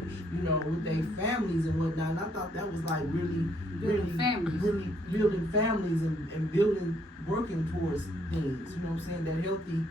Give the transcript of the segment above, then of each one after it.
work, you know, with their families and whatnot. And I thought that was like really building families and building, working towards things. You know what I'm saying? That healthy.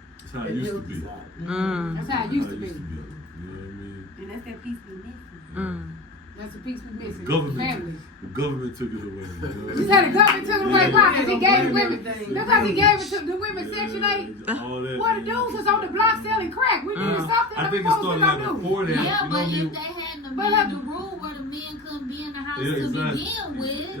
That's how it used to be. That's how it used to be. You know what I mean? And that's that piece we missing. That's the piece we missing. The government took it away. You know? You said the government took it away. Why? Because he gave the women. Because he gave it to the women Section 8. All that. Well, the dudes was on the block selling crack. We need to stop that. I think it started like before that. Yeah, you but know if they hadn't made the rule where the men couldn't be in the house to begin with,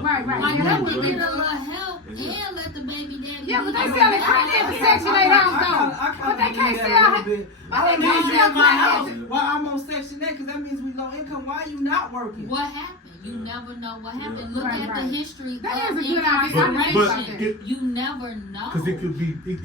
right. like Yeah, they would get a little help and let the baby daddy. Yeah, but they selling crack at the Section 8 house though. But they can't sell. But they can't sell crack. Why I'm on Section 8? Because that means we low income. Why are you not working? What happened? You never know what happened. Look at the history that of is a good idea. incarceration. You never know. Because it could be, it's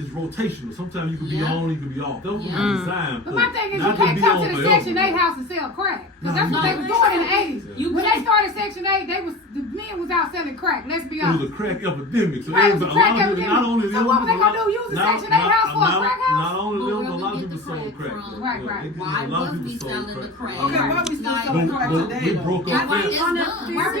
rotational. Sometimes you could be on, you could be off. That was designed. But my thing is, you can't come to the Section 8 house and sell crack. Because that's what they were doing in the 80s. When they started Section 8, the men was out selling crack. Let's be honest. It was a crack epidemic. So it was a crack epidemic. Not only so what were they going to do? Use the Section 8 house for a crack house? Not only them, but a lot of people sold crack. Right. Why was we selling the crack? Okay, why we still selling crack today? We broke up families. Why we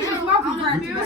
just smoking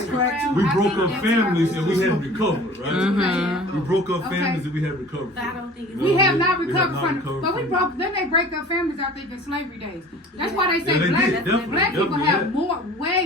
crack? We broke up families and we had recovered, right? We broke up families and we had recovered. I don't think we have not recovered from it. But we broke, then they break up families out there in slavery days. That's why they say black people have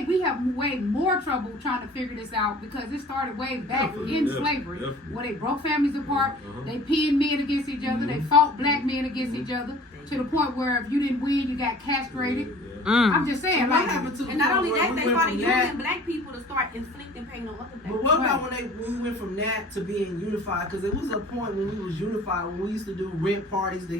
we have way more trouble trying to figure this out because it started way back in slavery where they broke families apart, they pinned men against each other, they fought black men against each other to the point where if you didn't win, you got castrated. I'm just saying, what happened to and not only that, they started using black people to start inflicting pain on other black people. But what about when we went from that to being unified? Because there was a point when we was unified, when we used to do rent parties to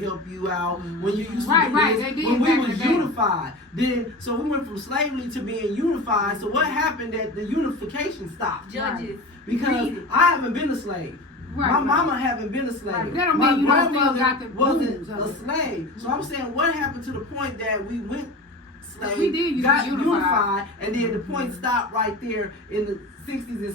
help you out, when you used to do this, when we was unified. Then, so we went from slavery to being unified. So what happened that the unification stopped? Judges. Because I haven't been a slave. My mama haven't been a slave. That don't My mean you don't grandmother got the wasn't a slave. So I'm saying, what happened to the point that we went slave, got unified, and then the point stopped right there in the 60s and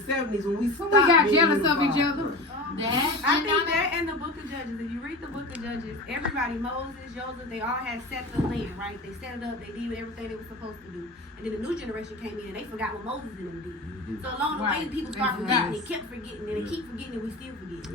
70s when we stopped got jealous unified. of each other. I think that in the book of Judges, if you read the book of Judges, everybody, Moses, Joseph, they all had set the land, right? They set it up, they did everything they were supposed to do. And then the new generation came in and they forgot what Moses and them did. So along the way, people start forgetting, they kept forgetting, and they keep forgetting, and we still forget.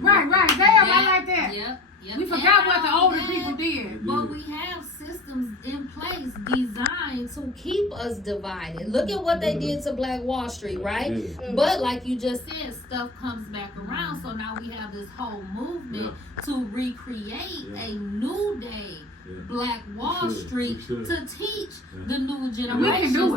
Right. Damn, I like that. Yep. We forgot what the older people did. But we have systems in place designed to keep us divided. Look at what they did to Black Wall Street, right? But like you just said, stuff comes back around. So now we have this whole movement to recreate a new day Black Wall Street to teach the new generation. We can do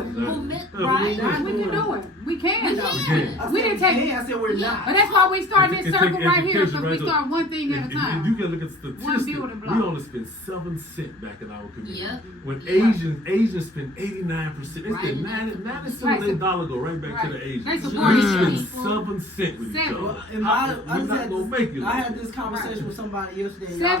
it. Right? We can do it. We can. We didn't take it. I said we're not. But that's why we started this circle right here because we start one thing at a time. You can look at statistics. We only spent 7 cents back in our community. When Asians spend 89%, they spend 90 cents of their dollar go right back to the Asians. They We support spend each 7 cents with each other. Well, We're not gonna make it. I had this conversation with somebody yesterday. Y'all 7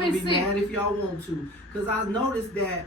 can be cents. mad if y'all want to, because I noticed that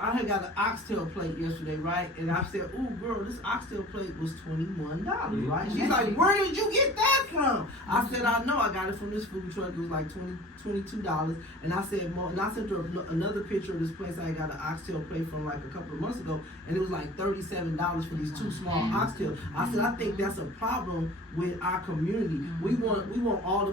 I had got an oxtail plate yesterday, right? And I said, "Ooh, girl, this oxtail plate was $21, right?" She's like, "Where did you get that from?" I said, "I know. I got it from this food truck. It was like $22." And I said, and I sent her another picture of this place I got an oxtail plate from like a couple of months ago, and it was like $37 for these 2 small oxtails. I said, I think that's a problem with our community. We want all the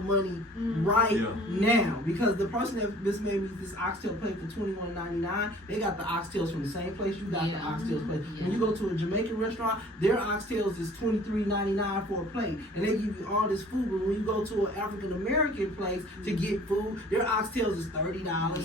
money right now, because the person that just made me this oxtail plate for $21.99, they got the oxtails from the same place you got the oxtails plate. When you go to a Jamaican restaurant, their oxtails is $23.99 for a plate, and they give you all this food. But when you go to an African American place to get food, their oxtails is $30,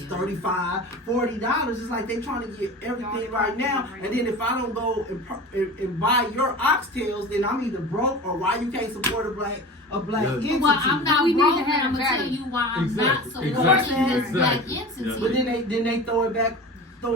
$35, $40. It's like they trying to get everything right now. And then if I don't go and buy your oxtails, then I'm either broke or why you can't support a black entity. Well, I'm not broke, and I'm gonna tell you why I'm not supporting this black entity. But then they throw it back. But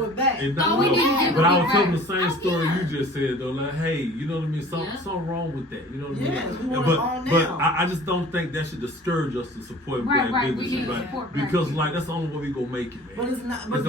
I was telling the same story you just said though, like, hey, you know what I mean? Something wrong with that, you know what I mean? Yes, we want it all now. But I just don't think that should discourage us to support black businesses, right? Because like that's the only way we gonna make it, man. But it's not. But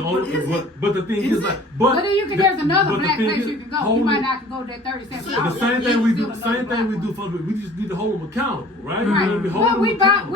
the thing is like, but then you can. There's another black place you can go. You might not can go to that $37. The same thing we do for we just need to hold them accountable, right? Well, we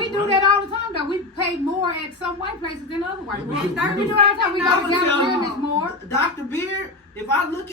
do that all the time though. We pay more at some white places than other white places. We do all the time. We go to California more.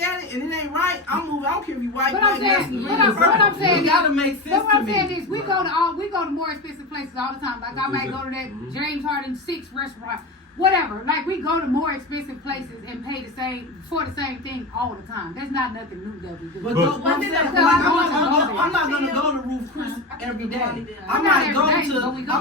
at it and it ain't right, I'm moving. I don't care if you white, But black, I'm saying, Mexican, what I'm saying it is, gotta make sense but what to I'm saying me. is, we go to more expensive places all the time. Like I might go to that James Harden 6 restaurant, whatever. Like we go to more expensive places and pay the same for the same thing all the time. That's not nothing new that we do. But But- I'm not gonna go to Ruth Chris every day. I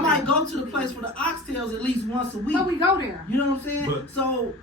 might go to the place for the oxtails at least once a week. But we go there. You know what I'm saying? But- So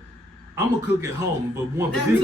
I'm gonna cook at home, but one, but That's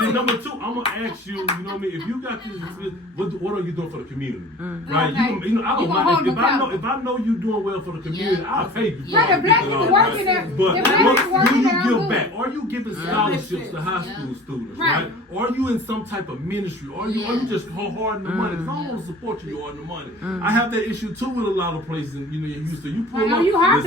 then number two, I'm gonna ask you, you know what I mean? If you got this, what are you doing for the community, right? Okay. You know, I You don't gonna mind hold if them I know accountable. you doing well for the community, Yeah. I'll pay you. Yeah, the black people working there. But The black people what working do there, you I'm give good. back? Are you giving scholarships to high school students, right? Are you in some type of ministry? Are you just hoarding the money? Because I don't want to support you hoarding the money. I have that issue too with a lot of places. You know, you used to pull Well, up, you hire it's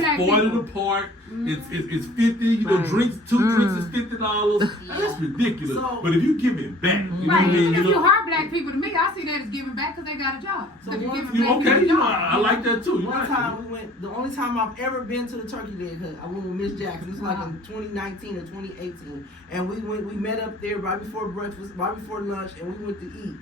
black 40 people. to park. It's 50. You know, drinks, 2 drinks is $50. That's ridiculous. So- But if you give it back, you know what I Right, mean? even if You you know, hire black people, to me, I see that as giving back because they got a job. So If you one- giving you black okay? people a You know, job. I like that too. You one right. time we went. The only time I've ever been to the turkey leg hut, I went with Miss Jackson. It's like in 2019 or 2018, and we met up there right before breakfast, right before lunch, and we went to eat.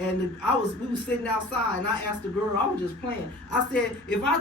And we was sitting outside, and I asked the girl, I was just playing. I said, if I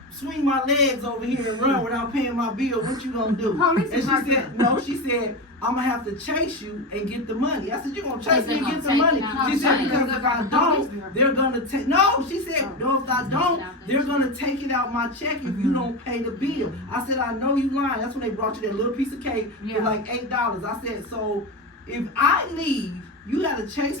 swing my legs over here and run without paying my bill, what you gonna do? Police And is she right said, there. no, she said, I'm gonna have to chase you and get the money. I said, you're gonna chase me and get the Take money. it out She of said, the because if I don't, they're gonna take, no, she said, no, if I don't, they're gonna take it out my check if you don't pay the bill. I said, I know you lying. That's when they brought you that little piece of cake for like $8. I said, so if I leave, you gotta chase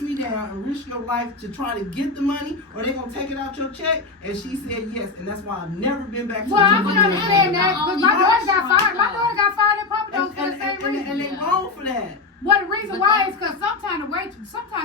me down and risk your life to try to get the money, or they gonna take it out your check? And she said yes, and that's why I've never been back to Well, I the can But understand that because my that daughter is got wrong, fired. My though. daughter got fired at Papa Do's for the same reason. and they wrong for that. Well, the reason But why that- is because sometimes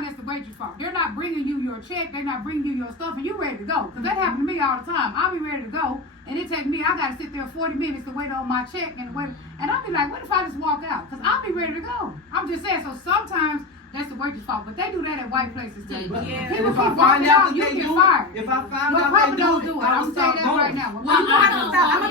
that's the waitress fault. They're not bringing you your check. They're not bringing you your stuff, and you ready to go. Because that happened to me all the time. I'll be ready to go, and it take me. I gotta sit there 40 minutes to wait on my check and wait. And I'll be like, what if I just walk out? Because I'll be ready to go. I'm just saying. So sometimes that's the waitress fault, but they do that at white places too. But Yeah. People if I keep find walking out out, that you they get do fired. it, if I find But out Papa they don't do do it, it. I I'm will saying stop that right going. now. Well, I'm gonna